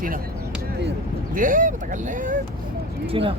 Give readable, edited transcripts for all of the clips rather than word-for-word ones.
Sino? Hindi, matagal na yan. Sino?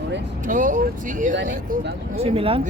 Oo, si Milan?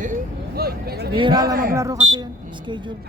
Bihira lang maglaro kasi yan. Schedule.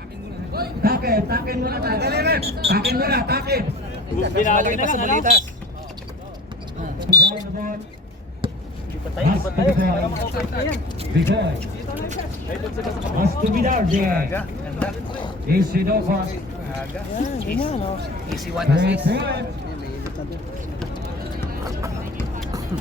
Takin muna takin. Binalo na lang, ano? Di pa tayo. Bigoy. Mas tumidar, Ganda. Isidofos. Yan, ganyan, no? Easy one assist.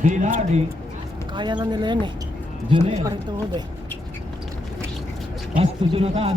Bilardi. Kaya na nila yan eh. Junel. Parituhod eh. Pas to Jonathan.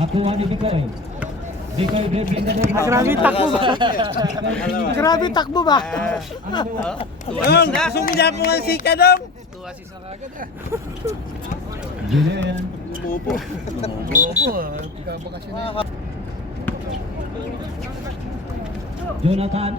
Nakuha ni Bigoy. Bigoy dribbling na doon. Grabe takbo ba? Grabe takbo ba? Dong, nasungya po ang sika dong. 2 assist na kagad ah. Junel. Opo, pagkabakasyon na. Jonathan.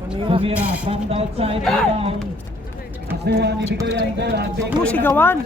Tumira. Tumira from the outside. Rebound. Nakuha ni Bigoy ang bola. Huwag mo sigawan.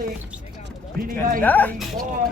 Binigay kay Bon.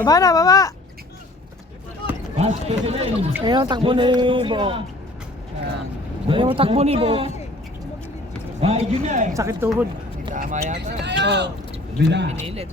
Baba na, baba! Pas to Junel. Ayun, takbo ni Bo. Ayun, takbo ni Bo. By Junel. Sakit tuhod. Tama yata. Oo. Bilang. Pinilit.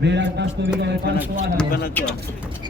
Bilang pas to Bigoy. Pas to ano.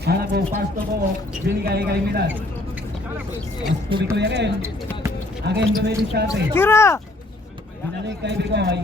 Alam mo, pas to Bo. Binigay kay Milan. Pas to Bigoy again. Again, dumidistante. Kira! Binalik kay Bigoy.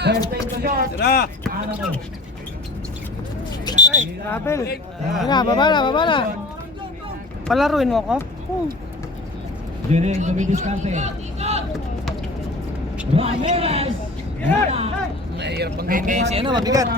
First time to shot. Tara. Ano mo? Rabel. Ayun na, baba na, baba na. Palaruin mo ako? Junel dumidistante. Ramirez. Mahirap pang ganyan siya, ano? Mabigat.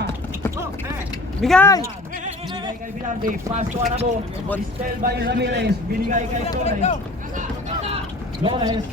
Bigay! Binigay kay Bilardi. Pass to Anabo. Stel by Ramirez. Binigay kay Flores.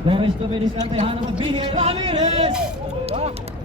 Flores dumidistante. Hanap ang bigay. Ramirez.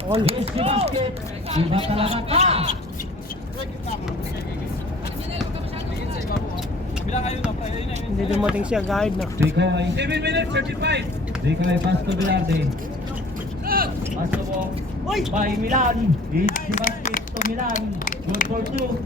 All. Yes, si basket. Iba talaga ka. Hindi dumating siya, guide na. Bikoy. 7 minutes, 35. Bikoy, pass to Bilardi. Pass to Bo. By Milan. It's si basket to Milan. Good for 2.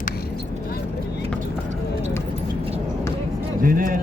Junel.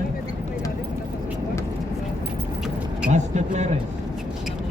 Pass to Flores.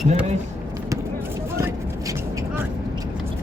Flores.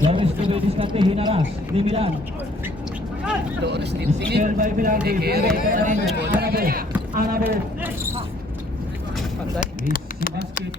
Flores to be diskarte, hinaras ni Milan. Flores ni Skill by Bilardi. Anabo. Patay. It's si basket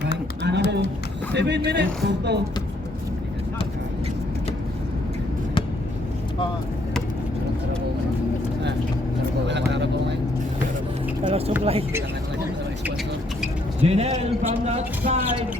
by Anabo. 7 minutes. Good for 2. Walang karabo ngayon. Walang supply. Junel from the outside.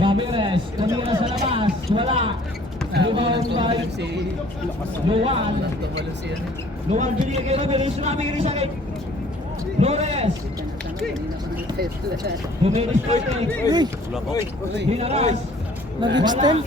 Ramirez, tumira sa labas, wala. Rebound by Luan. Tumalo siya. Luan binigay kay Ramirez, Ramirez sakit. Flores. Bumilis ko ito. Hinaras. Nag-extend.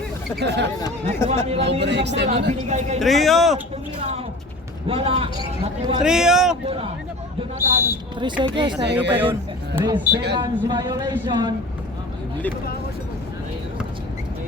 Nakuha ni Ramirez ang bola, binigay kay Trio. Tumiraw. Wala. Nakuha Trio. ang bola. Jonathan. 3 seconds, nakita din. 3 seconds violation.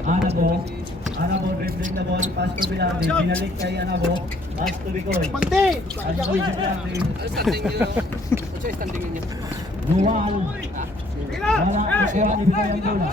Anabo dribbling the ball, pass to Bilardi, binalik kay Anabo, pass to Bicoy. Pagdi! Pass to Bilardi, Standing nyo. Ito yung standing nyo. Luwal. Wala, nakuha ni Bicoy ang bola.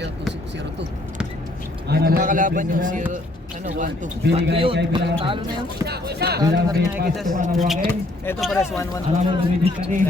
Ayan, 2-0-2. Anabo Ang nakalaban dribbling yung the ball. 1-2. Binigay kay Bilardi. Talo na yan. Bilardi, pass to Anabuangin. Ito pala sa 1-1. Anabo dumidis ka rin.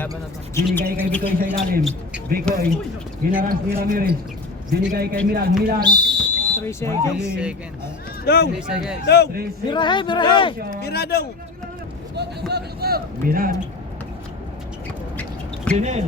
Binigay kay Bicoy sa ilalim. Bicoy, hinaras ni Ramirez. Binigay kay Milan. 3 seconds. Seconds. Dong. 3 seconds. Dong. Birahe, birahe! Bira dong. Milan. Junel.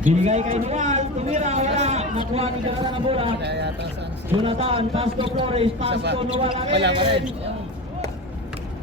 Binigay kay Noel. Tumira. Wala. Nakuha ni Jonathan ang bola. Kaya yata sa ano. Jonathan. Pass to Flores. Pass to Noel Wala pa rin. again.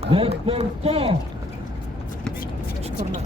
Good for 2. Score na.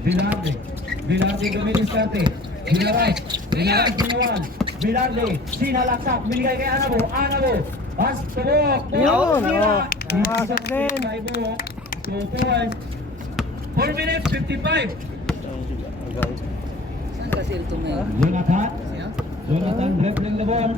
Bilardi. Bilardi dumidiskarte. Hinaras. Hinaras ni Noel. Bilardi. Sinalaksak. Binigay kay Anabo. Anabo. Pass to Buhok. Yun, Tumira. oh. Pumasok din. Kay Buhok. 2 points. 4 minutes, 55. Saan kasi ito ngayon? Jonathan. Siya? Jonathan dribbling the ball.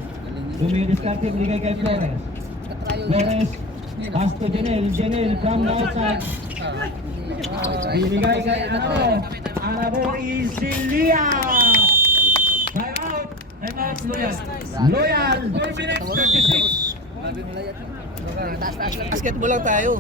Dumidiskarte, binigay kay Flores. Katrayo niya. Flores, pass to Janelle. Janelle from the outside. Binigay kay Anabo Isilia. Time out. Time out, Loyal. Loyal, 4 minutes, 36. Grabe mo layat. Taas-taas lang. Basketball lang tayo.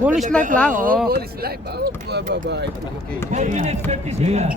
Bullish life lang, oh. Goal is life. Bye-bye. 4 minutes, 36.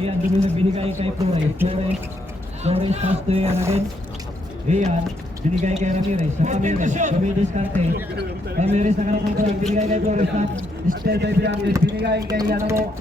Ian, binigay kay Flores. Flores pass to Ian again. Ian, binigay kay Ramirez. Sa Ramirez, dumidiskarte. Ramirez nakakontrol, binigay kay Flores. Stay by Ramirez, binigay kay Anabo.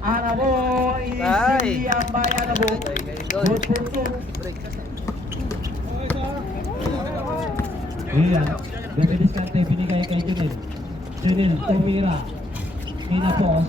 Easy ang by Anabo. Good for two. Ian, dumidiskarte, binigay kay Junil. Junil, tumira. Pinapos.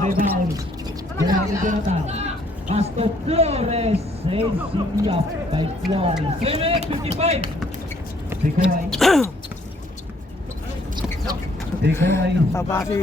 Rebound. Ginamit Jonathan. Pass to Flores. Save Silvia by Flores. 3 minutes, 55. Decoy. Decoy. Taba si...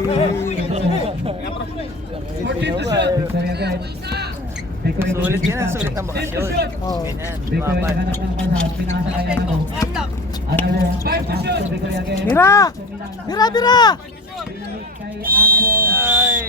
Decoy again. Decoy Sulit yan. Sulit ang bakasyon. Oh. Ganyan. Decoy naghanap ng pasal. Pinasa kaya na mo. Ano mo? Pass to Decoy again. Bira! Bira, bira! Pinalik kay Ano.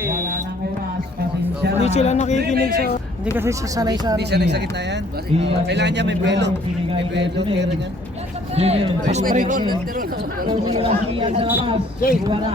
Wala nang oras. Pasensya. Hindi sila nakikinig sa... Hindi kasi sasanay sa... Hindi siya nagsakit na yan. Kailangan niya may belo. May belo. Kaya yan. Sa spring. Wala.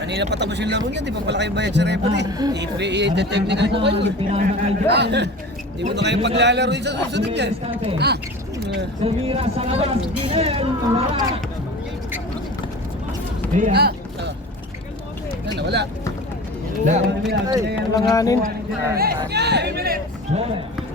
Kanina pa tapos yung laro niya. Di pa pala kayo bayad sa referee. I-technical ko kayo. Di mo na kayo paglalaro yung sa susunod yan. Sumira sa labas. Dinel. Wala. Ayan. Ano, wala. Langanin.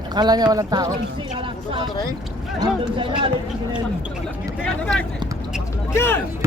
Akala niya walang tao. Andun sa ilalim ni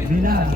Dinel.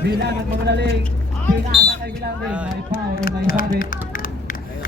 Bilang at mamalaling. Pinasa kay Bilang din. May power, may sabit.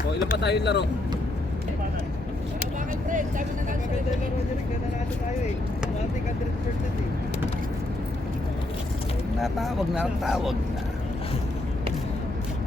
Ilan pa tayo yung laro? Natawag na.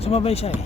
Sumabay siya eh.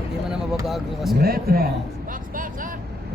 Hindi mo na mababago kasi. Retro.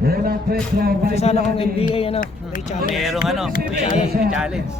Unang retro. Kasi sana kung NBA ano. May challenge. Merong ano, may challenge.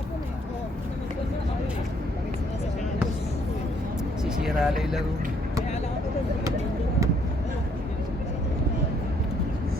Sisira lang yung laro.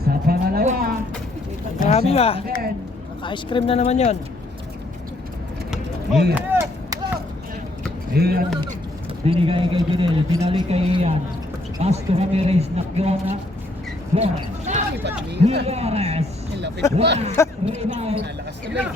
Sa pangalawa. Grabe ba? Again. Naka-ice cream na naman yon. Ian. Binigay kay Janelle. Binalik kay Ian. Pass to Ramirez. Nakiwa na. Flores. Flores. Wala. Rebound. Lakas tuloy.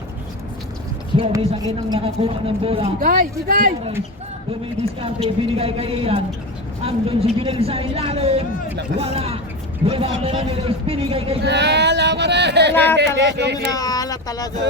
Flores ang inang nakakuha ng bola. Guys! Flores. Dumidiskarte. Binigay kay Ian. Andun si Janelle sa ilalim. Wala. Rebound na Ramirez. Binigay kay Janelle. Wala talaga, minaala talaga.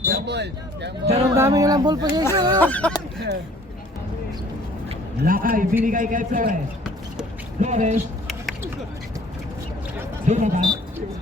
Jambol. Pero ang daming ilang ball possession. Lakay. Binigay kay Flores. Flores. Jonathan.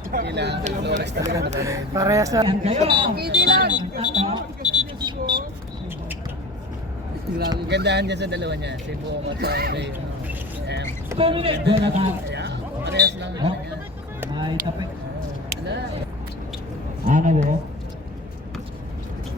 Kailangan ng Flores talaga. Parehas na. Yan kayo. Hindi lang. Gandahan niya sa dalawa niya. Si Buko at kay Jonathan. Parehas lang. Oh, may tapik. Ano po?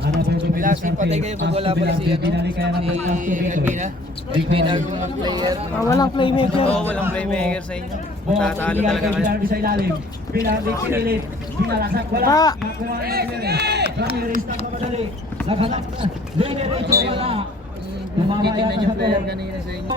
Ano po? Lasing patay kayo pag wala pala si Albina. Albina yung player. Walang playmaker. Oo, walang playmaker sa inyo. Tatalo talaga kayo. Pinali sa ilalim. Pinali kinilit. Pinalasak. Wala. Ah! Nakuha ni Ramirez. Ramirez na mamadali. Naghanap na. Dinerecho wala. Tumama Titignan yata yung sa player to. kanina sa inyo.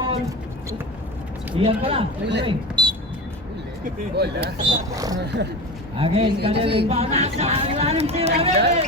Iyan pala. Tuloy. Ball, ha? Again, kanilang ba? Nasa ilalim si Ramirez.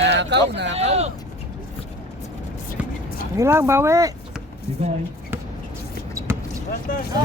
Nakaw. Sige lang, bawi. Decoy.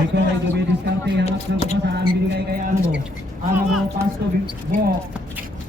Decoy, dumidiskarte. Hanap ng papasahan. Binigay kay Ano. Ano, pass to Bok.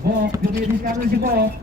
Bok, dumidiskarte si Bok.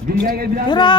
Binigay kay Bilal. Tira!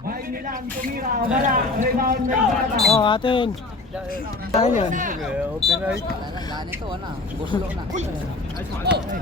Bahay nilang tumira. Wala. Rebound na yung bata. Oh, atin. Ayun.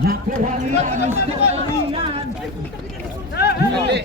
Nakuha nila ang score Rian. Hindi.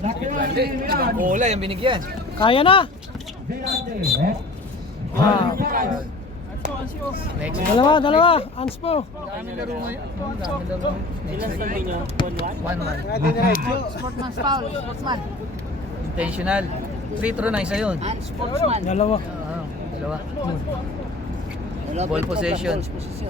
Bola yung binigyan. Kaya na. Virante. Ah. Next. Dalawa. Anspo. Daming laro ngayon. Daming laro. Ilan sa ninyo? 1-1? 1-1. Sportsman's foul, sportsman. Intentional. Free throw na isa yun. And sportsman. Dalawa. Dalawa. Ball possession.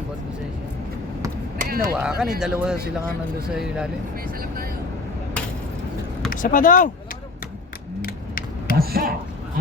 Ball possession. Hinawakan eh. Dalawa sila nga nandun sa ilalim. Isa pa daw. Basa.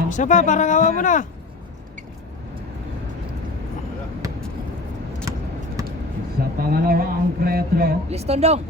Isa pa, parang awa mo na. Sa pangalawa ang retro. Liston dong.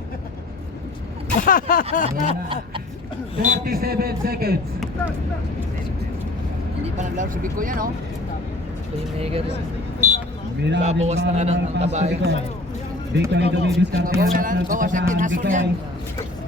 47 seconds. Hindi pa naglaro si Biko yan, oh. Playmaker. Babawas na nga ng tabahe. Bikoy dumidiskarte hanap ng kapatahan. Bikoy.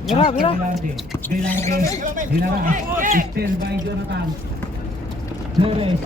Bira. Bilarde. Dinaras. Still by Jonathan. Flores.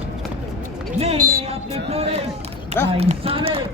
Lili up ni Flores. Ay Samet.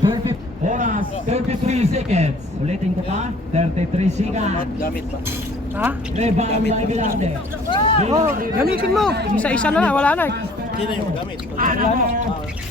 30 oras, 33 seconds. Ulitin ko pa. 33 seconds. Gamit ba? Ha? Rebound by Bilarde. Oh, gamitin mo. Isa-isa na lang, wala na eh. Sino yung gamit? Ano mo?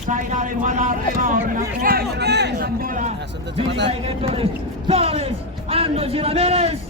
Sa ilalim wala rebound. Nakuha niya ng isang bola. Nasundot sa mata. Binigay kay Torres. Torres! Ando si Ramirez!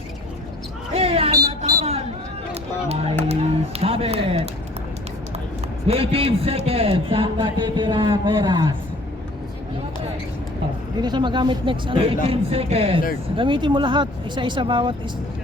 Iyan mataman! May sabit. 18 seconds ang natitirang oras. Hindi ka siya magamit next ano. 18 seconds. Gamitin mo lahat. Isa-isa bawat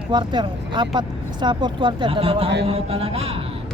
quarter. 4 sa fourth quarter. Dalawa. Nakatawa talaga.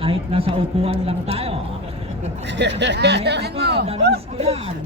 Kahit nasa upuan lang tayo. Ayan mo, danas ko yan.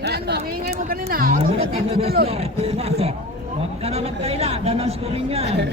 Tingnan mo, ingay mo kanina. Wala Ulitin mo tuloy. Pumasok. Huwag ka na magkaila. Danas ko rin yan.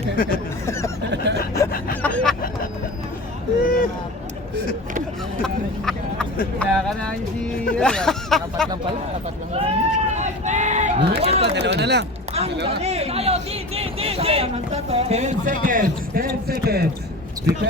Nakakanahin si... Apat lang pala. Apat lang pala. Ito, dalawa na lang. Dalawa. 10 seconds. 10 seconds. Bikoy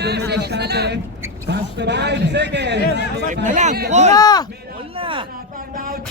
dumidiskarte. Pass to 5 seconds. Na lang. Wala! Wala.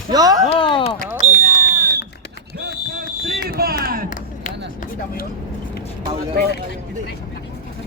Yo! Oh! Good for 3 points.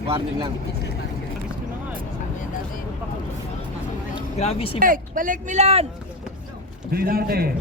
Warning lang. Grabe si... Balik Milan! Bilarde.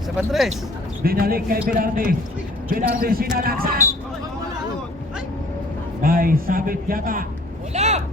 Sa Pandres. Binalik kay Bilarde. Bilarde sinalaksak. May sabit yata. Wala!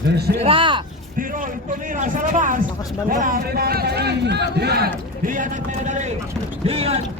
Tira! Tirol, tumira sa labas. Wala rin ang kay Rian. Rian ang pinadali.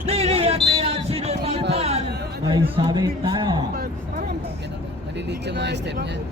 Rian, sinupalpan. May sabit tayo. Maliliit yung mga step niya.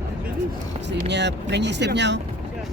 Step niya, ganyan yung step niya oh.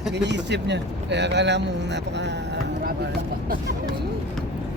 Ganyan yung step niya. Kaya akala mo napaka...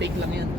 Take lang yan.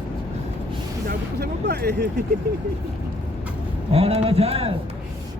Ona Rogel.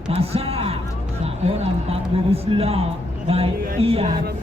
Pasa sa unang pagbubusla kay Ian.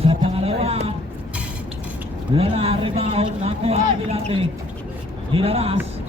Sa pangalawa, wala rebound. Nakuha Bilate. Hinaras.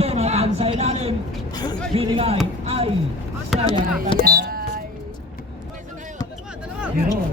Jonathan sa ilalim. Binigay ay sayang ang kanta.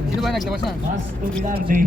Sino ba nagtawasan? Pass to Bilarde.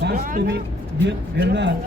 Pass to Bernard.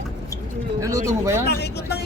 Naluto mo ba yan?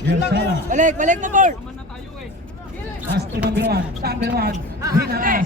Gersala. Balik mo, Bord! Pass to number 1. Number 1. Hinaras.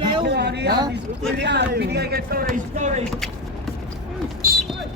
Nakuha niya. Ilian. Binigay kay Torres.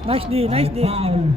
Nice D. Foul.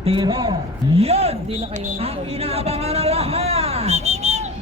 Tiro. Yun. Hindi na kayo na. Ang inaabangan ng lahat.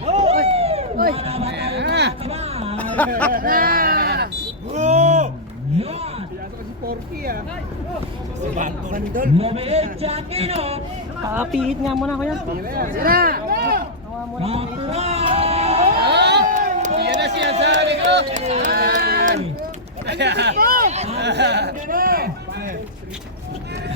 Oy! Wala ba tayo mga Yun. Lumiit siya Aquino. Pakapiit nga muna kuya. Tira! Tawa mo na. Nakuha. Yan na siya sa ko!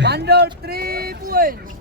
Bandol, 3 points!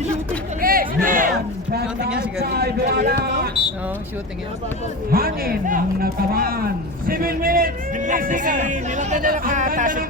Okay, Shooting yan si Gary. outside, wala. Oo, shooting yan. Hangin ang natamaan. 7 minutes, 3 seconds. Ang ganda ng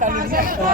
pasok ko.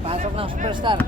Pasok ng superstar.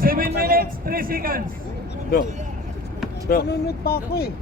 7 minutes, 3 seconds. Bro. Bro. Nunod pa ako eh.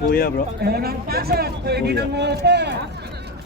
Kuya, bro. Unang pasok, pwede nang umupo.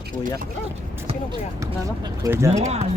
Kuya. Sino kuya? Ano? Kuya dyan. Noal.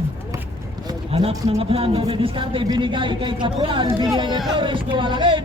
Anak ng Aplando, may diskarte, binigay kay Capulan, binigay kay Torres, duwalagin.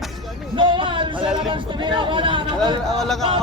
Noal, sa labas tumira, wala na.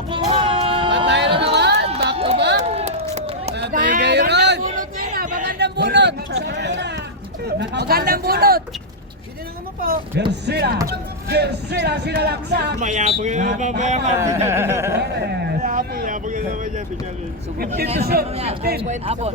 Capulan! Patay na naman! Back to back! Patay kayo ron! Bunot ngayon ah, magandang bunot. Magandang bunot. Garcia, Garcia sinalaksak. Mayabog yung mabayaman. Mayabog yung naman yan. 15 to shoot, 15. Apon.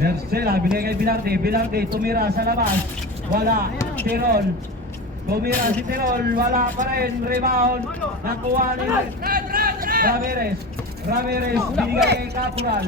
Garcia, binigay kay Bilarde, Bilarde, tumira sa labas. Wala, Tirol. Tumira si Tirol, wala pa rin, rebound. Nakuha ni Ramirez. Ramirez, binigay kay Capural.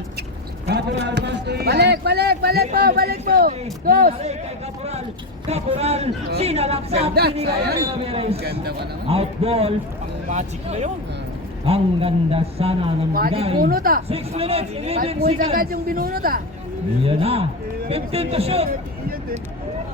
Capural, basti. Balik po. Dos. Balik kay Capural. Capural, sinalaksak, binigay kay Ramirez. Ganda ka naman. Out ball. Magic na yun. Ang ganda sana ng Magic bigay. bunot ah. 6 minutes, 11 5 points agad seconds. yung binunot ah. Ayan na. 15 to shoot.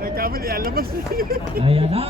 Nagkamali, alabas. Ayan na.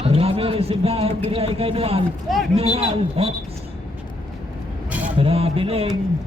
Ramirez Ibrahim binigay kay Noal. Noal, oops. Trabiling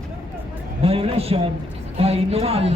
violation kay Noal.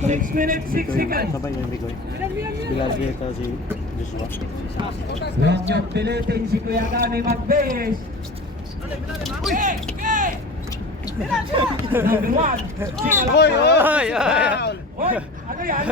6 minutes, 6 seconds. Sabay yung Bigoy. Bilas dito si Joshua. Huwag niyong pilitin si Kuya Gani magbihis. Number 1. Oy, oy, Oy, ano yan?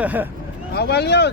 Bawal yun.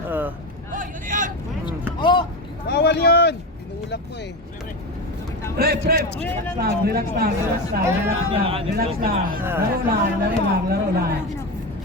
Oh. Bawal yun. Tinulak mo eh. Rep. Relax lang. Relax lang.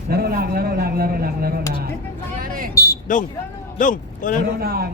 Laro lang. Dong. Dong. Laro lang.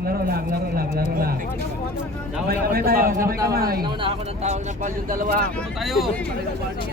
Sabay tayo. Nauna ako ng tawag na pal yung dalawa. Tayo.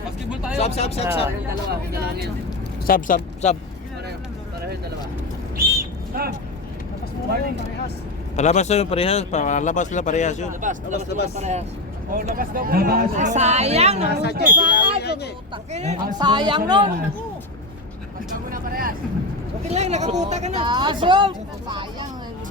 Basketball tayo. Sab. Yung dalawa, huwag na lang yun. Sab. Pareho yung dalawa. Palabas na yung parehas. Palabas na parehas yun. Labas parehas. Labas. Sayang, ang sayang nun. Okay lang, nakaputa ka na. Sayang,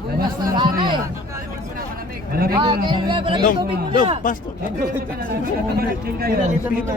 bumas na sana eh. Dong. Dong. Pasto.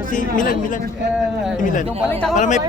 Si Milan. Para may...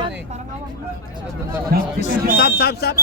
Sab.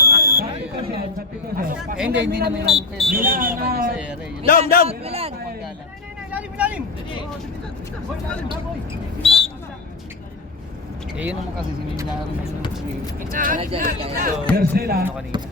Eh, hindi naman yung sa ere. Dong. Milan. Eh, yun naman kasi sinilaro mo yung Garcela. ano kanina.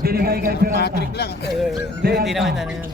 Binigay kay Peralta. Hindi naman ano yun.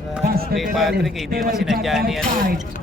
Kay Patrick, hindi naman sinadya ni ano.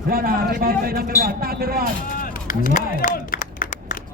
Wala, rebound kay number 1. Number 1. Wow.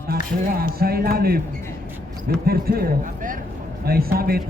Nakuha sa ilalim. Number 2. Ay sabit.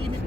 Init.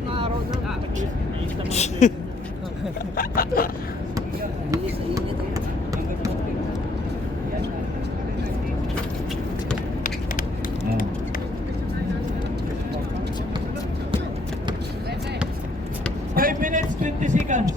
5 minutes, 20 seconds.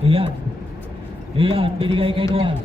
Iyan, binigay kay Noal.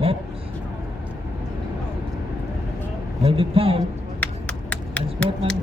Oops. Holding foul. And Sportman.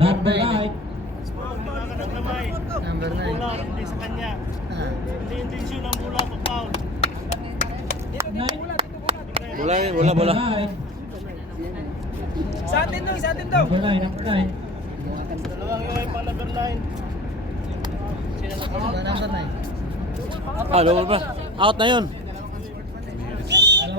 Number 9. Number 9. Hindi sa kanya. Hindi intensyon ang bola pa foul. 9. Bola. Sa atin daw. Number 9. Dalawang yung pa number 9. Number 9. Lolo ba? Out na yun.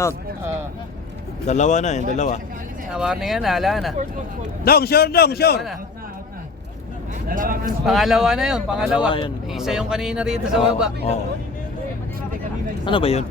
Out. Dalawa na yun, dalawa. Warning yan, hala na. Dong, sure. Pangalawa na yun, pangalawa. Pangalawa yun. Isa yung kanina rito sa baba. Oo. Ano ba yun?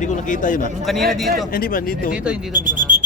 Hindi ko nakita yun ah. Nung kanina dito. Hindi ba dito? Hindi ko nakita.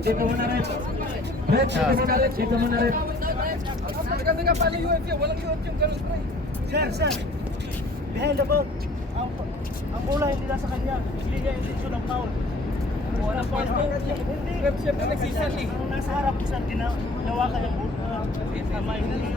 Dito muna rin. Red, dito muna rin. Dito muna rin. Sir. Behind the ball. Ang bola hindi nasa kanya. Hindi niya intensyon ng foul. Wala foul. Hindi. Siyempre nagsisal eh. Ang nasa harap sir, ginawa ka yung kamay. Hindi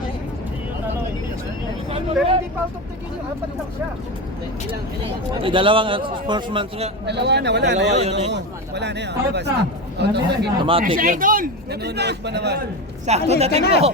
yun ano. Pero hindi foul to take yun. Apat lang siya. Dalawang sportsman nga. Dalawa na, wala na Dalawa yun. yun eh. Oo. Wala na yun. Out Diba? na. Automatic. Automatic yun. Nanonood pa naman. Sakto dating mo.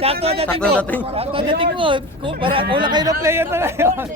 Sakto dating mo. Sakto dating mo. Para wala kayo na player na yun.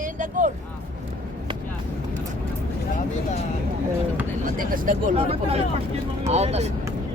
Matigas na gol.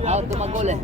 Out to mag-goal eh.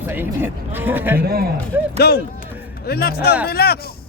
Sa init. Pero, Dong! Relax dong, relax!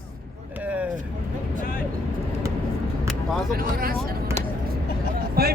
5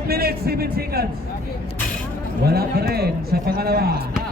minutes, 7 seconds. Wala pa rin sa pangalawa. Time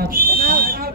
out. Time out.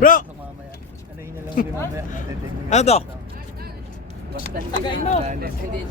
Bro! Ano to?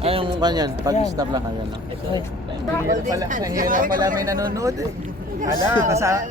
Ay, yung kanyan. Pag-stop lang kanyan lang. Nahihirap pala may nanonood eh. Ala,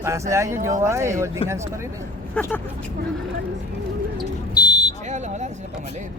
kasalayan yung jowa eh. Holding hands pa rin eh. Kaya lang, wala sila pamalit.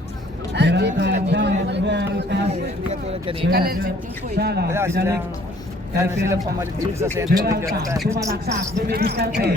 Hindi ka tulad kanina. Wala silang, kaya silang pamalit dito sa center ng Jonathan. Sumalaksak, dumidiskarte.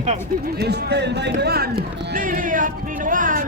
Still by Nuan. Liliap ni Nuan.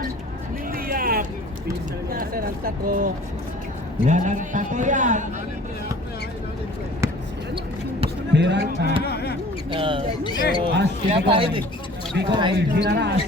Liliap. Walang tato yan. Pirata. As Bikoy, hinaras.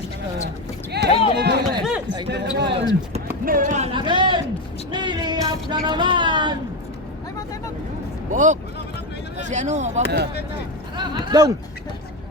Ay, gumugulo eh. Ay, Still the gumugulo. ball. Nuan again. Liliap na naman. Bok! Kasi ano, baboy. Dong!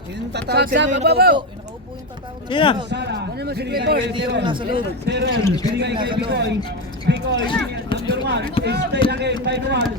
Yung tatawag Sa sa'yo, yung babaw. nakaupo. Yung nakaupo yung tatawag. Sina? Sara. Ano naman si Binigay Pepper? kay Hindi ako nasa loob. Teron, binigay kay Bikoy. Bikoy, number 1. Still again by Nuan.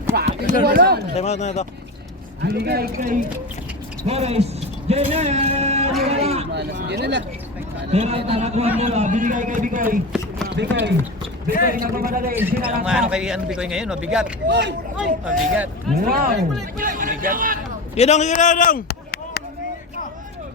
Wala. Time out na ito. Binigay kay Boris. Jenner! Wala. Yan nila. Peralta nakuha bola, binigay kay Bikoy. Bikoy nagmamadali, Ang sinalaksak. ano kay ano Bikoy ngayon, mabigat. Mabigat. Wow! Mabigat. Yun dong!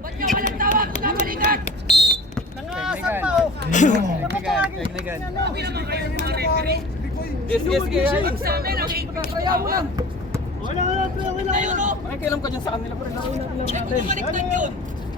Ba't niya walang tawag kung nabalikan? Technical. Yes, sa amin, ang ikakayaw lang. Wala. Ay, kailan ka dyan sa kanila, pero naroon natin. Bumaliktad yun.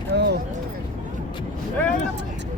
Oo.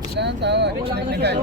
Saan ang tawag? Technical.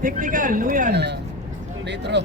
Technical, loyal. Retro.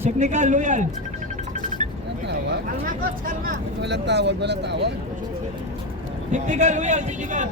Technical, loyal. Saan tawag? Walang tawag. Technical, loyal. Technical.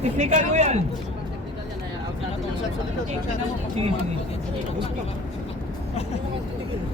Technical, loyal.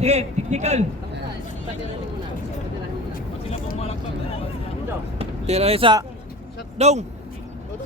Sige, technical. Tira isa. Dong!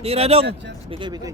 Tira dong! Bigay.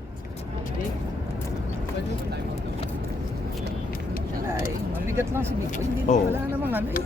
Ay, mabigat lang si Bikoy. Hindi Oo. wala namang ano eh.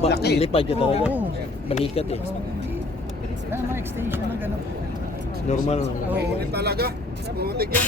Bakit lipad ka talaga? Balikat eh. Wala namang extension ng gano'n. Normal lang. Talaga? Putik yan.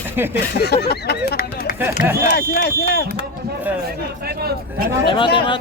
Time out.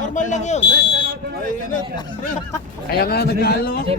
Normal lang yun. Kaya nga nag-aalo ako.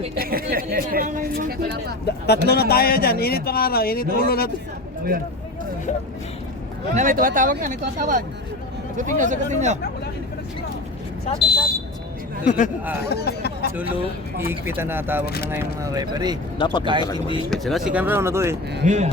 Tatlo na tayo dyan. Init ang araw. Init ulo natin. Na, may tumatawag na, may tumatawag. Sagutin nyo. Sa atin. Lulu, iigpitan na tawag na ngayon ng referee. Dapat kahit talaga hindi. mag-expect sila. Second round na to eh. Here.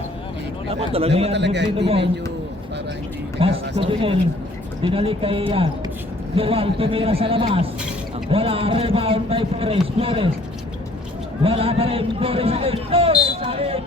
Dapat talaga. Dapat talaga, hindi medyo para hindi Pass to Dunel. Dinalik kay Luwal, tumira sa labas. Wala, rebound by Flores. Wala pa rin. Flores again.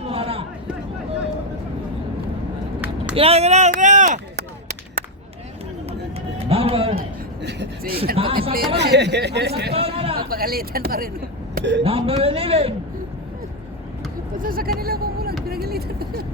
Wala. Kaya! Bauer. Si Taas Pati ang Player. kamay. Pagalitan pa rin. Number 11. Basta sa kanila pa mo lang, pinagalitan pa rin.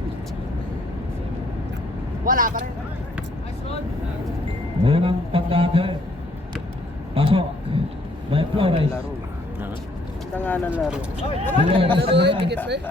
Wala pa rin. Unang pagdate. Pasok. By Flores. Tanganan laro. Laro eh, dikit pa eh.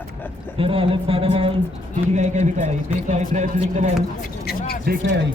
Pero alam pa naman, binigay kay Bikay. Bikay dribbling naman. Bikay.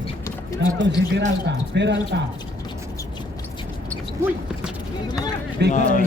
Nato si Peralta. Peralta. Bikay.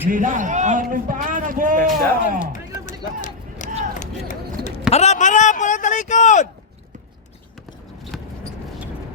Milan. Ano ba na po? Harap! Harap! Walang talikod!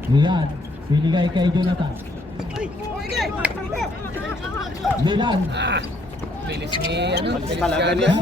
Milan. Binigay kay Jonathan. Milan. Bilis ni ano, bilis Talaga Carlos. niya.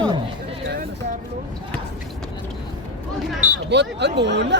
Abot, ay bola.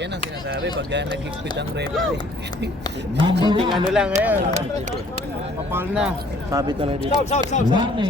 Yan ang sinasabi pagka nag-expect ang referee. Number Ting ano 1. lang ngayon. Kapal na. Sabi talaga dito. Warning.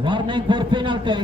Warning for penalty.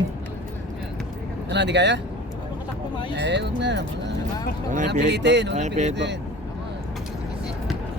Ano, hindi kaya? Huwag na. Huwag na pilitin, huwag na pilitin.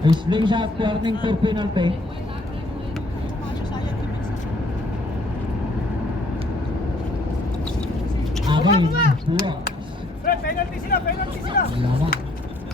Slingshot warning for penalty. Abay, dua. Penalty sila. Lama.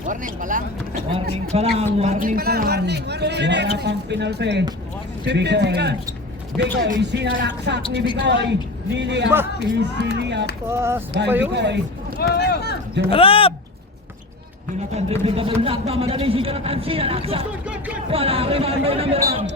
Warning pa lang. Warning pa lang. Wala pang penalty. Bikoy. Bikoy, sinalaksak ni Bikoy. Niliap, isiniap. By Bikoy. Harap! Jonathan dribbling double knock. Madali si Jonathan, sinalaksak. Wala, rebound by number 1.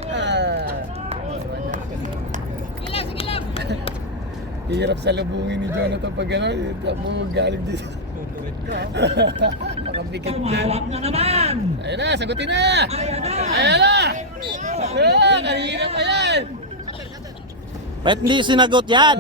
Hirap sa lubungin ni Jonathan pag gano'n. Ako galing dito. Makabikit din. Tumawak na naman. Ayun na, sagutin na! Ayan na. Ayun na! Kanina pa yan! Ba't hindi sinagot yan?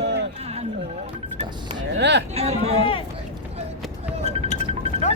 Ayun na! Airball.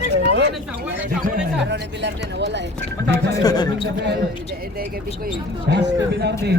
Pero ni Pilar din, nawala eh. Bikoy dribbling the ball. Hindi kay Bikoy eh. Pass to Bilardi.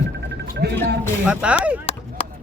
Bilardi. Patay?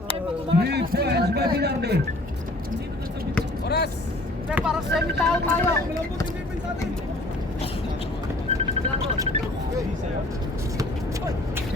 3 points by Bilardi. Oras! Parang semi-tao tayo.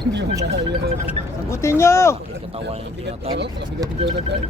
Hindi mo mahayaan. Sagutin nyo! Katawa yung Bigat Jonathan. ko, bigat ni Jonathan.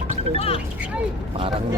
Parang 1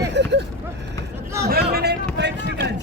minute, 5 seconds.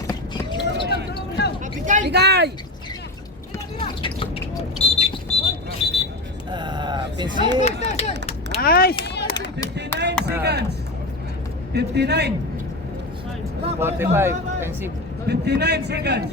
Bigay! Pinsip. Nice! 59 seconds. 59. 45. Pinsip. 59 seconds.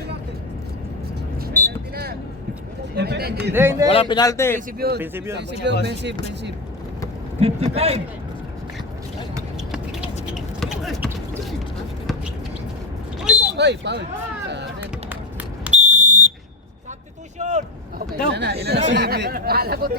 Hindi. Wala penalty. Pinsip yun. Pinsip yun. Pinsip. 55. Hoy, foul. Substitution! Ilan na si Akala ko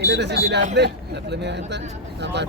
Ilan na si Bilarde? Tatlo na yata. Apat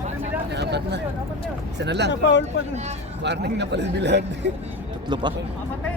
na. Isa na lang. Foul pa dun. Warning na pala si Bilarde. Tatlo pa.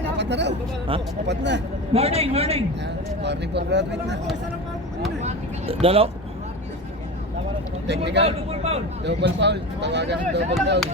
Apat na raw. Ha? Apat na. Warning. Warning for graduate na. Dalaw. Technical. Double foul. Tawagan ng double foul.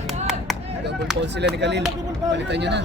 Double foul sila ni Khalil. Palitan nyo na.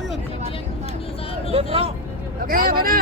Okay na!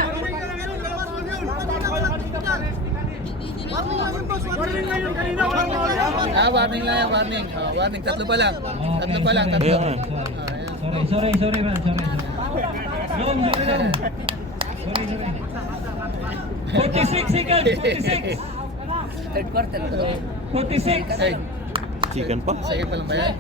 Warning na yun kanina. Walang foul yan. Warning lang yan, warning. Warning, tatlo pa lang. Tatlo pa lang, tatlo. Ayun. Ayan. Sorry man. Sorry. Long. Sorry. 46 seconds. 46. Third quarter. 46. Ay, Chicken pa. second pa lang ba yan?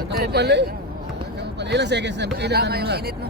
Ako pala eh. Ilang seconds na? Ilan Tama na yung nga? init mo.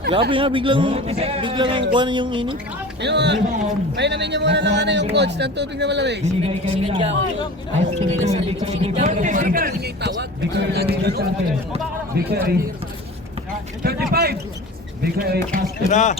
Grabe nga, biglang ang kuha na yung init. Yung mga, may namin nyo muna ng ano yung coach ng tubig na malamig. Binigay kay Milan. Bikoy pass to Tira.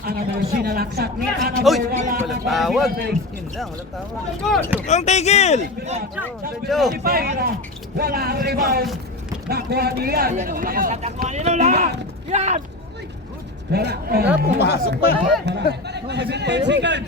Anabo sinalaksak ni Anabo. Uy! Walang tawag. Yun lang, walang tawag. Ang tigil! Wala ang rebound. Nakuha niya. Yan! Wala. Pumasok pa. 17 seconds.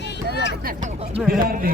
Bilardi.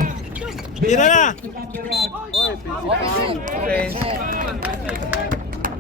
Tira na! Offense.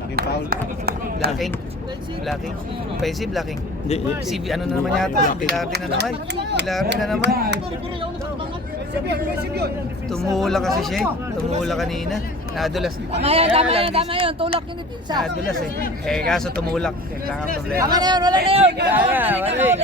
Yung foul. Blocking. Blocking. Offensive, blocking. Si ano na naman yata? Si Bilarde na naman. Bilarde na naman. Tumula kasi siya eh. Tumula kanina. Nadulas. Tama yan. Tulak yun ni Pinsa. Nadulas eh. Eh kaso tumulak. Kailangan problema. Tama na yun, wala na yun.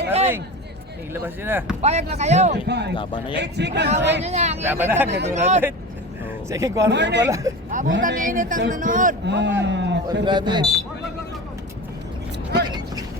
Maring. Iglabas nyo na. Payag na kayo. Laban na yan. Awan nyo na. Laban na. Kaguraduate. Second quarter pala. Abutan na init ang nanood. Kaguraduate.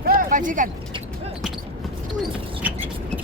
5 seconds.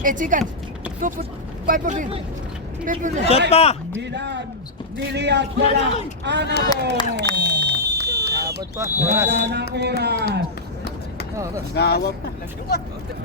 8 seconds. 5%. 10%. Shot pa! Milan, niliyat wala. Anabo. Abot pa. Wala Oras. ng oras. Gawap.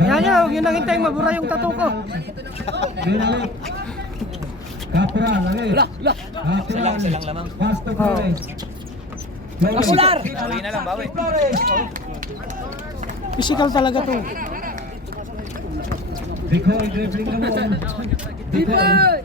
Yan, huwag yun nang mabura yung tattoo ko. Binalik. Kapral, lagi. Kapral. Silang lamang. Pasto Flores. Popular. Bawi na lang, bawi. Flores. Physical talaga to. Bikoy, dribbling na mo. Dipoy.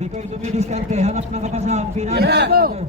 Bikoy dumidiskarte, hanap ng kapasahan. Pinanalo.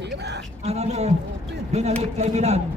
Anabo. Binalik kay Milan.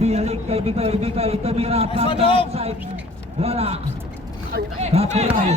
Binalik kay Bikoy. Bikoy, tumira. Tama outside. Wala. Kapral.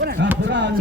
Kapral.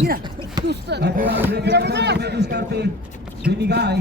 Kapral, dribbling na mo. Dumidiskarte. Binigay.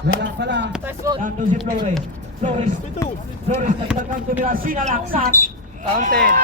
Wala pala. Nandun si Flores. Flores, nagdagang tumira. Sinalaksak. Counted.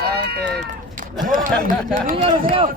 Counted. Bigyan na sa'yo.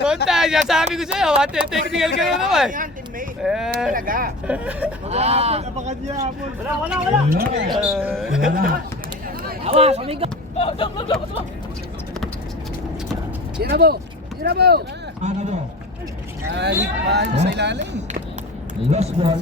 Konta, siya sabi ko sa'yo, technical ka na naman. Talaga. Wala. Wala. Awas, amigo. Tirabo. Anabo. Ay, paano sa ilalim? Lost ball.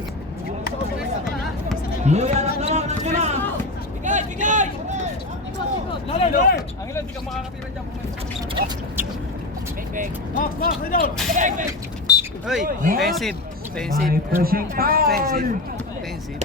Luya na naman ang mula. Hoy, offensive. Ay, Offensive. pushing Offensive. foul. Offensive.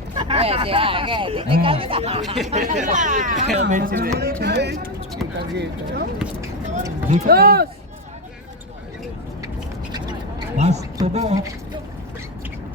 Dos. Mas tubo.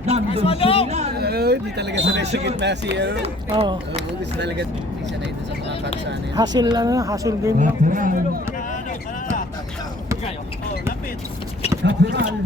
Nandun si Milan. Di talaga sanay sa gitna si ano. Oo. Gusto talaga di sanay doon sa mga katsana yun. Hustle game lang. Kapiral.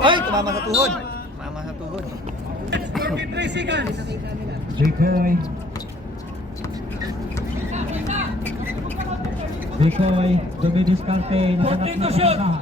Ay, tumama sa tuhod. Tumama sa tuhod. Bikoy. Bikoy, dumidiskarte. Nasanap na sa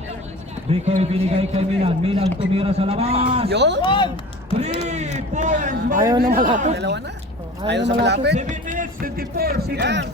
Bikoy binigay kay Milan. Milan tumira sa labas. Yun! 3 points. Ayaw na malapit. Dalawa na. Ayaw Ayaw na sa malapit. malapit. 7 minutes, 24 Yan. seconds.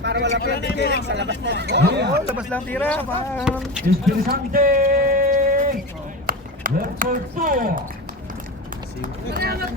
Para wala pa yung tikirin sa labas na. Oo, labas lang tira. Esprisante. Work for 2.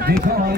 Bikoy.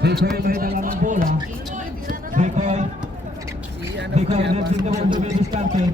Bikoy may dalang bola. Bikoy. Si ano Bikoy, naging naman dumidiskarte.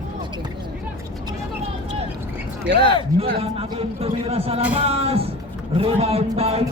Tira. Milan agad tumira sa labas. Rebound by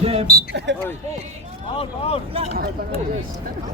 Jeff.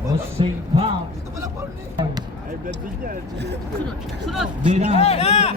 Bossing foul. Milan.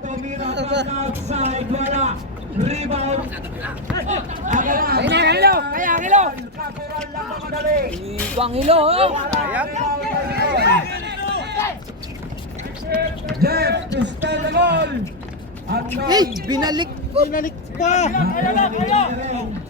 Tumira from outside. Wala. Rebound. Kaya kilo. Kapural lang na madali. Ibang hilo. Jeff to steal the goal. Binalik pa.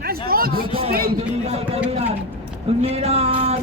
Nice goal. Binigay kay Milan. Milan.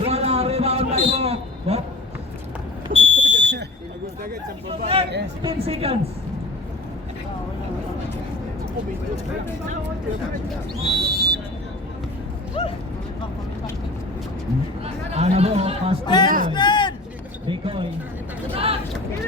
Wala rebound by Bok. 10 seconds. Anabo, pass to Bikoy.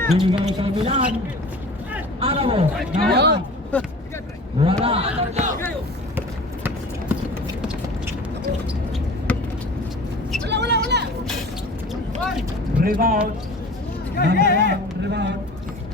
Binigay kay Milan. Anabo, nawalan. Wala. Rebound. Rebound.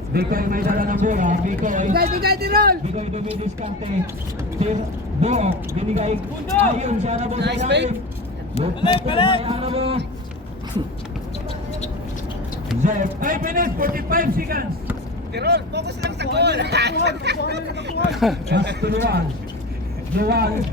Bikoy may dala ng bola. Bikoy. Bigay, Tirol. Bikoy dumidiskarte. Buok. Binigay. Ayun siya na bola. Nice fake. Balik. Anabo. Zep. 5 minutes, 45 seconds. Tirol, focus lang sa goal. Pass to Luan. Luan.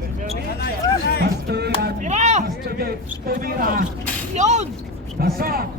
Pass to Ian. Pass to Dave. Tumira. Yun! Pasok.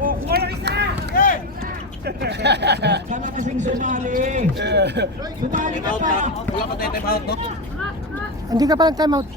Huwag ka na kasing sumali. Sumali ka pa. Wala pa tayo time out, no? Hindi ka pa nag-time out.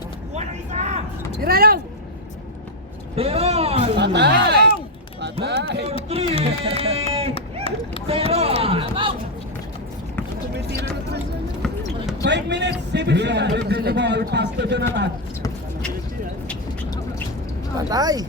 Tira lang! Tirol. Patay! Patay! 4-3. Tirol. 5 minutes. 7 seconds. With the ball. Pass to Jonathan. Patay!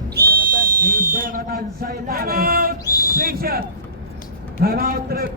Si Jonathan sa ilalim. Six shot. Timeout trip.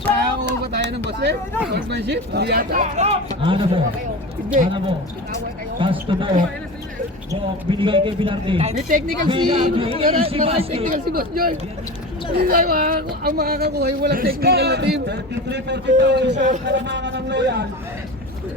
Kaya ba tayo ng boss eh? Sportsmanship? Hindi yata. Ano mo? Ano mo? Pass to Bo. Bo, binigay kay Bilardi. May technical si... Maraming technical si Boss Joy. Hindi tayo ang makakakuha yung walang technical na team. 33-42, isang kalamangan ng Loyan.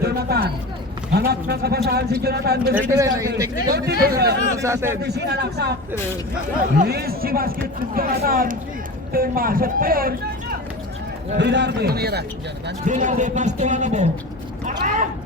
Jonathan. Hanap ng kabasahan si Jonathan. Ito rin, ay technical dito sa atin. Sinalaksak. Release si basket si Jonathan. Tumasok pa yun. Bilardi. Tumira, Jonathan. Bilardi, pass to Anabo.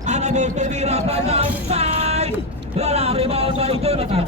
Anabo, tumira pa sa outside. Wala, rebound by Jonathan.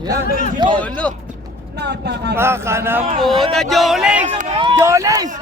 Yan, Jolo. Baka na po na Jolings! Jolings!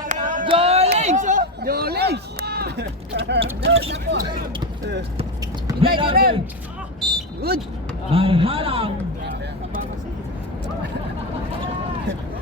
Jolings! Jolings! Bilardi. Good! May halang.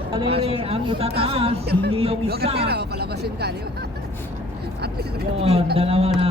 Ali, ang itataas, hindi yung isa. Palabasin ka, di ba? At least, Yun, dalawa na.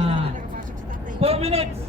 4 minutes.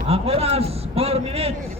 Ang oras, 4 minutes.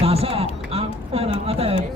Pasok ang unang attempt.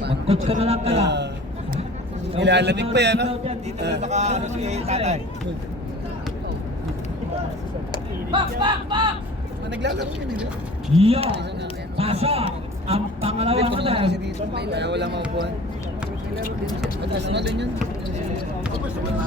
Mag-coach ka na lang kaya. Ilalamig pa yan, no? Dito na Ano si tatay? Naglalaro yun, eh. Yun. Pasok ang pangalawang attempt. Kaya wala maupuan. Naglalaro din yun.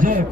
Zep.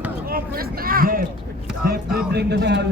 Zep dribbling the ball.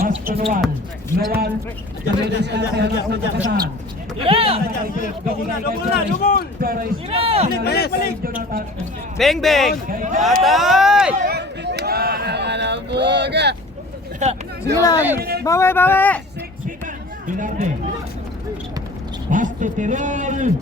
Pass to Noel. Noel. Kamilis ka na kaya na kasahan. Bang bang! Patay! Malabuga! sige lang! Bawi, bawi! Bilardi. Pass to Tirol.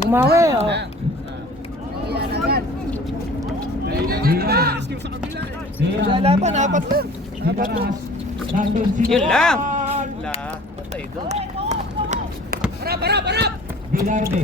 Bumawi, oh. Laban, apat lang. Yun lang! La, patay doon. Bilardi.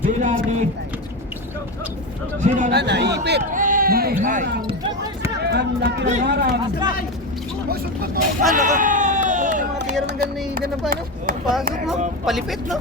Bilardi. Ah, naipit! May harang. Ang laki ng harang. Ano ka? Mga tira ng ganun pa, no? Pasok, no? Palipit, no?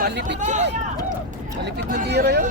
Palipit yun. Palipit na tira yun.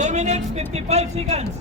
2 minutes, 55 seconds.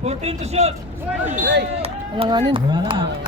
14 to shoot. Hey! Alanganin. Wala.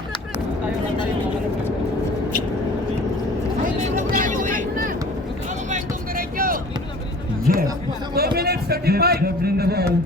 Jeff. 2 minutes, 35. Jeff bring the ball.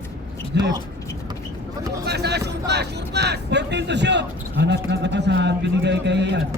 Jeff. Shoot pass! 14 to shoot. Hanap ng kapasahan, binigay kay Ian.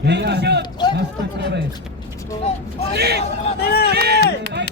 Ian, pass to Flores. 5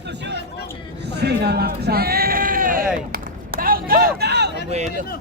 to shoot. Sinalaksak. Ay! Abuelo.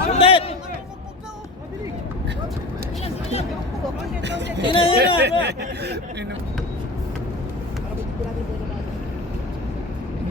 Ulit!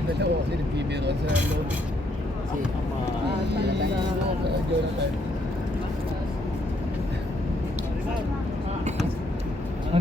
Dalawa kasi nagbibiro sa loob. Jonathan.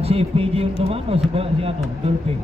Si PJ yung dumano, si ano, Dolphin.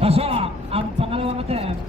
Pasok ang pangalawang attempt.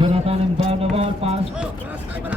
Jonathan ang bound the ball pass.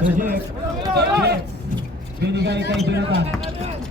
Reject. Binigay kay Jonathan.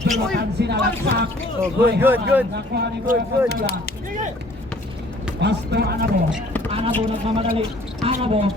Jonathan sinalaksak. Oh, good. Nakuha ni Pagkala. Pass to Anabo. Anabo nagmamadali. Anabo.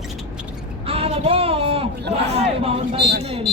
Rebound by Hinel.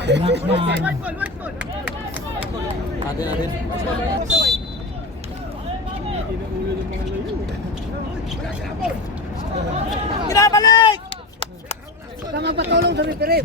Lakman. Atin. Kinabalik!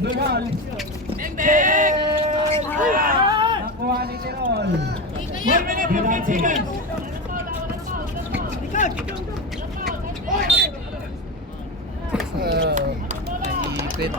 Lugal. Nakuha ni Tirol. 1 minute 15 seconds. Naipit.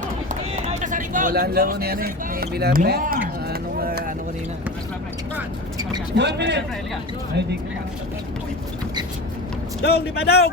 Wala ang laro ni ano eh, ni Villarre. Ano kanina. 1 minute. Ay, di ka. Dong, di pa lang.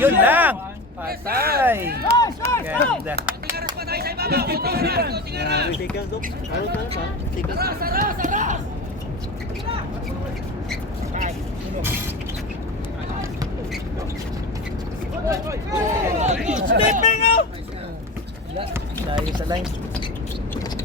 Yun lang! Patay! Ganda. Tikas, Dong. Ano ka na? Tikas. Stepping out! Layo sa line.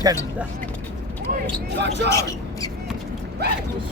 Ganda.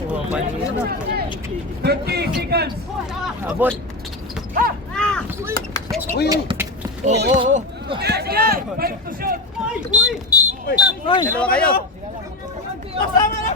Oh, pani ano. 30 seconds. Abot. Uy. Oo. 5 to shoot. Dalawa kayo. Kasama na!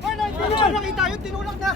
Hindi ba nakita yun? Tinulak na!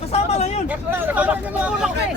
Kasama na yun! Tinulak na eh!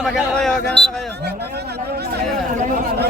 Magano kayo.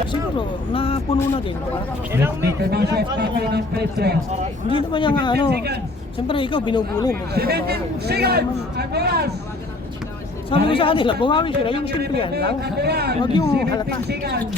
Siguro, napuno na din. Dito na siya patay ng presyo. Hindi naman yung ano, siyempre ikaw binubulin. 17 seconds. Agoras. Sabi ko sa kanila, bumawi sila, yung simple yan lang. Huwag yung halata. 17 seconds.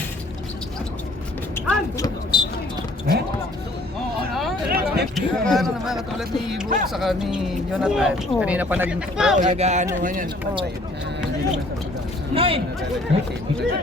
Ano naman katulad ni Ibo saka ni Jonathan. Kanina pa nag-ano yan.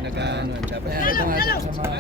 Nag-ano. Dapat ito nga sa mga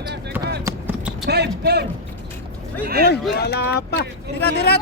5, 4. Wala pa! Tira!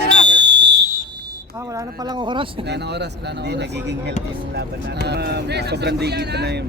Wala na palang oras. wala nang oras. Hindi nagiging healthy yung laban natin. Sobrang digit na yung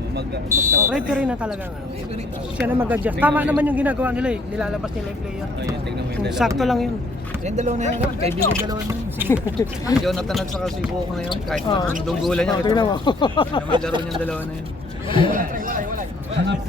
Referee na talaga. Siya na mag-adjust. Tama naman yung ginagawa nila eh. Nilalabas nila yung player. Tignan mo yung dalawa. Sakto lang yun. Yung dalawa na yun. Kaibigan dalawa na yun. Si Jonathan at saka si Buko na yun. Kahit magdunggulan niya. Tingnan mo. May laro niyang dalawa na yun.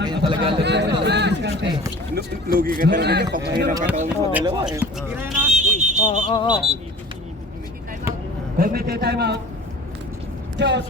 Ganyan talaga ang laro nila. Lugi ka talaga pag mahirap ka taon sa dalawa eh. Oo. Committee time out. Shot.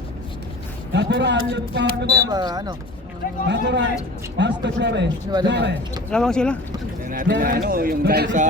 Natural yung taon mo. Kaya ba, ano? Natural. Pass to Flores. Flores. Lamang sila. Natin na ano, yung dahil sa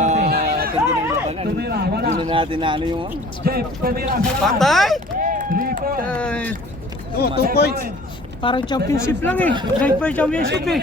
tundi ng labanan. Tumira, wala. Hindi na natin na ano yung Jeff, tumira sa laban. Patay! 3 points. 2 points. Parang championship lang eh. Drive-by championship eh.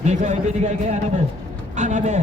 Diko, ibinigay kay Anabo. Anabo.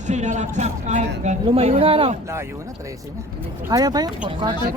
Sinalaksak out. Lumayo na ano. Layo na, 13 na. Kaya pa yan? Fourth quarter.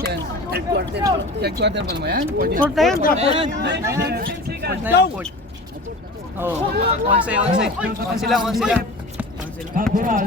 Third quarter pa naman yan? Fourth na yan. Fourth na yan. Fourth. Oo. 11 lang. Natural.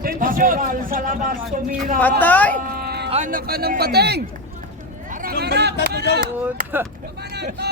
Natural sa labas. Tumira. Patay! Anak ka ng pating!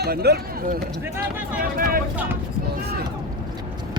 Bandol.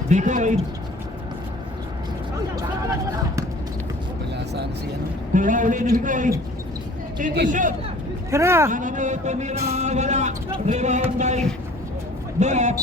Diko, Wala saan si ano. tira uli ni Diko. Tito shoot. Tara! Anabo, tumira. Wala. Rebound by Box.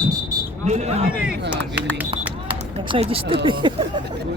Dilihan. Galing. Nag-side step eh.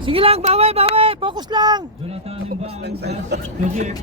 Sige lang, baway! Focus lang! Jonathan yung bounce. To Jeff.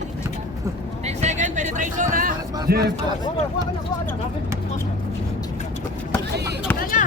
10 second penetration ha! Jeff.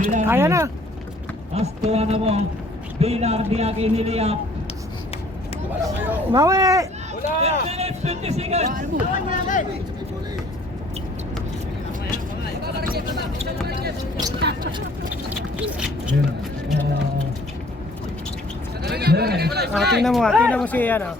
Kaya na! Pastuan na mo. Binar di aking niliyap. Bawi! 10 minutes, 20 seconds. Tingnan mo si ano.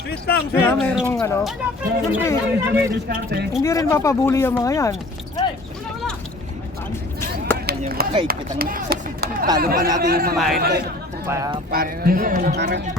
Sweet lang, Kaya merong ano. Siyempre, hindi rin mapabuli yung mga yan. yung kaigpitan. Talo pa natin yung mga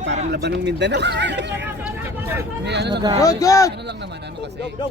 parang laban ng Mindanao. May ano lang, ano lang naman, ano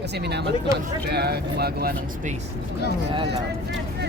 kasi minamantuan kaya gumagawa ng space. Kaya lang.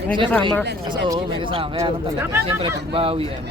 May kasama. Oo, may kasama. Kaya lang talaga. Siyempre, pagbawi yan.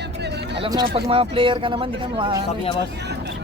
Alam na, pag mga player ka naman, di ka Sabi niya, boss.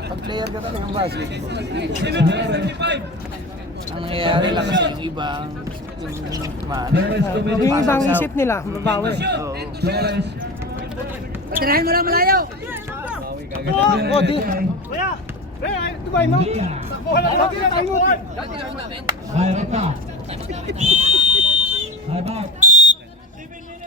pag player ka talagang basketball. Ang nangyayari lang kasi yung iba, Yung ibang isip nila, mabawi. Tirahin mo lang malayo. Oh, di. Kaya, Dubai mo. Wala na lagi tayo.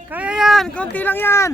Kaya yan, konti lang yan.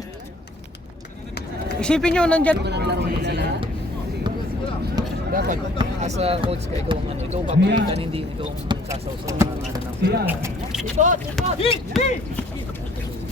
Isipin nyo, nandyan. dapat as a coach ka, ikaw ang ano, ikaw papalitan, hindi ikaw ang sasawsaw ng ano ng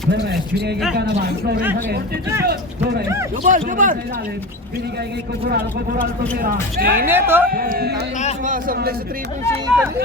Flores, binigay ka naman. Flores again. Flores. Jubal! Binigay kay Kukural tumira. Init oh! Ang sumasablay sa 3 points si Kali.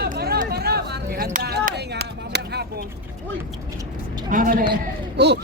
Handa-handa nga, mamayang hapon. Ano na? Oh!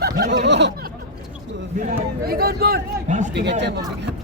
Good! Bigat yan, mabigat.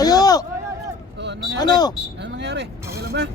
Ayo! Oh, ano nangyari? Ano? Ano nangyari? Okay lang ba?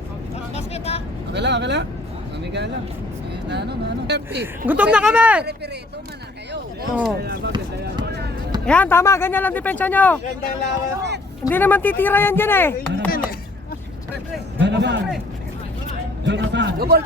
Okay lang. Mamiga lang. Na ano? Gutom na kami! Oo. Yan, tama. Ganyan lang depensa nyo. Hindi naman titira yan dyan eh. Jonathan. Double.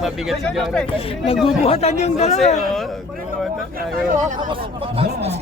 Mabigat si Jared. Nagbubuhatan yung dalawa.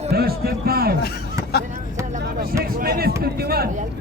First team foul. 6 minutes 51.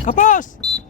Kapos!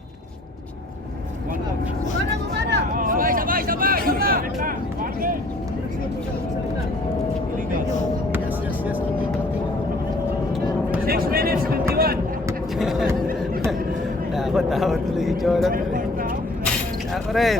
Takot tuloy si Jonathan. Ako rin.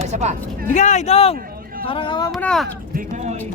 Bigay, dong! Parang awa mo na. Bikoy.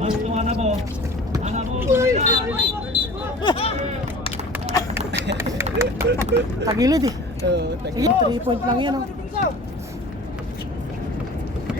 Mas to Anabo. Tagilid eh. Oh, Sige, 3 point lang yan oh.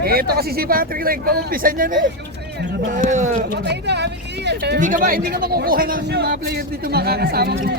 ito kasi si Patrick nagpag-umpisa niyan eh. Hindi ka makukuha ng mga player dito makakasama ng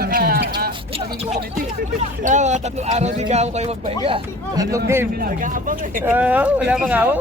magiging committee. Kaya mga 3 araw di ka ako kayo magpahinga. 3 game. Nag-aabang eh. Wala pang ako.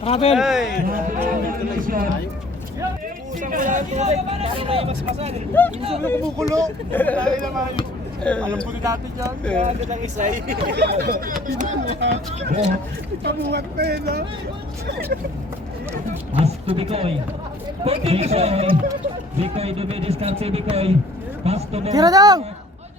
Travel. Gusto na kumukulo. Dahil naman. Alam ko na dati dyan. Ano lang isay. Kabuhat na yun ha. Pass to Bikoy. Bikoy dumidiscount si Bikoy. Pass to Bok. Tira dong!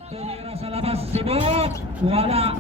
Tumira sa labas si Bok. Wala.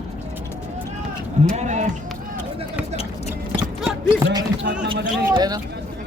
Flores na madali. Ayan o.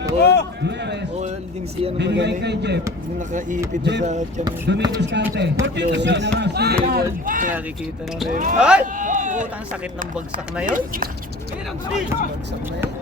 Flores. Holding siya ng Binigay magaling. kay Jeff. Yung nakaipit na sa tiyan. Dumidiscount. Pinabas si Ian. Nakikita na rin. Ay! Putang sakit ng bagsak na yun. Bagsak na yun.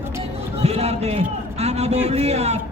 Bilarde. Anabolia.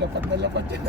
Lapad yun.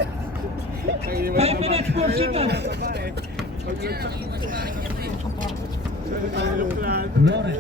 5 minutes 4 seconds. Flores.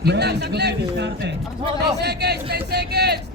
Flores dumidiscount. 10 seconds!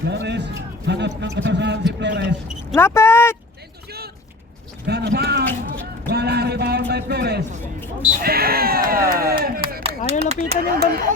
Flores. Hanap ng kapasahan si Flores. Lapit! Ganaban. Wala rebound by Flores. Ayaw lapitan yung banta.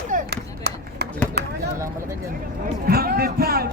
Counted foul.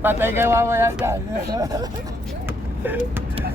Patay kayo mamaya dyan.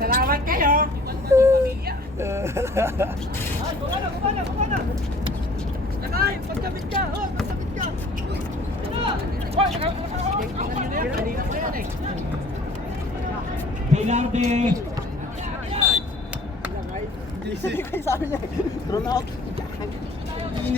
Salamat kayo! Nakay, pagkabit ka! Oh, pagkabit ka! Bilarde. Sabi niya, thrown out.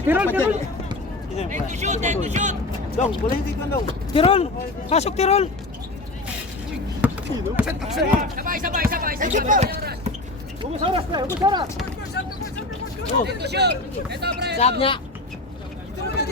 Tirol! Dong, wala hindi ko dong. Tirol! Pasok Tirol! Umusaras na, umusaras. Sab niya.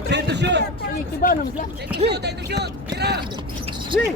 Dito shoot. Si!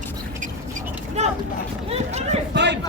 Five.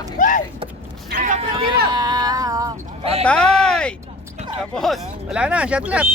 Patay! Tapos, wala na, shot left.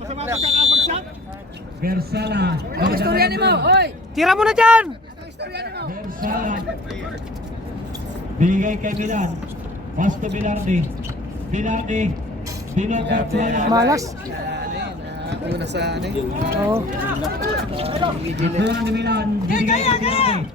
Masama pagkakapag-shot. Bersala. Tira mo na dyan! Bersala. Binigay kay Milan. Pass to Bilardi. Bilardi. Dinokot wala. Malas. Una sa ano eh. Oo. Ikuha ni Milan. Binigay kay Bilardi.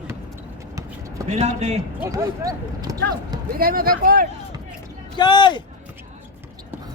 Bilardi. Bigay mo kay Ford!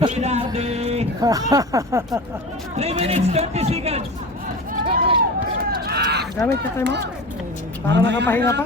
Bilardi. 3 minutes 30 seconds. Gamit ka tayo mo. Para makapahinga pa.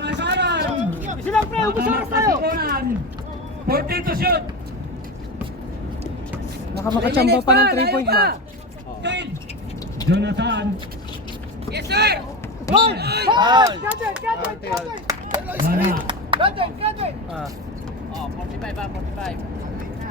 Silang pre, umusaras tayo. 40 to shoot. Baka makachamba pa ng 3 point na. Kyle. Jonathan. Hoy! Foul. Gadget! Wala. Ah. 45.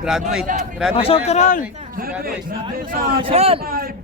Graduate. Pasok ka ron. Graduate. Graduate. 45.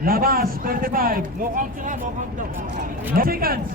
Labas. 45. No count sila, no count daw. 2 seconds.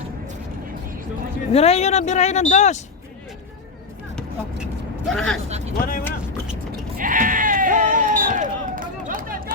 Birahin yun ang birahin ng dos. Wala.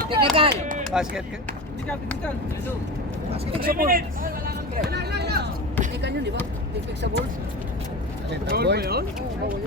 Technical. Basket. 3 minutes. Technical yun, di ba? Technical sa balls.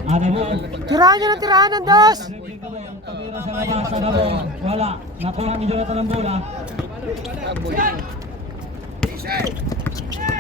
Ano mo? Tirahan nyo ng tirahan ng dos. Tumira sa labas. Ano mo? Wala. Nakuha ni Jonathan ang bola.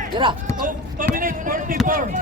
Tira. 2 minutes 44.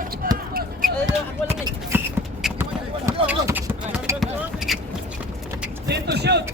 Dito shoot.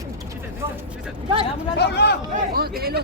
Oh, tilo.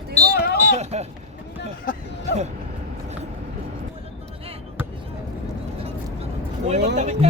Uy, magdamit ka.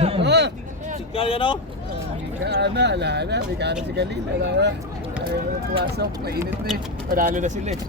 Kaya no? Wala na. May kana si Galil. Wala na. Ayaw na pumasok. Mainit na eh. Panalo na sila eh.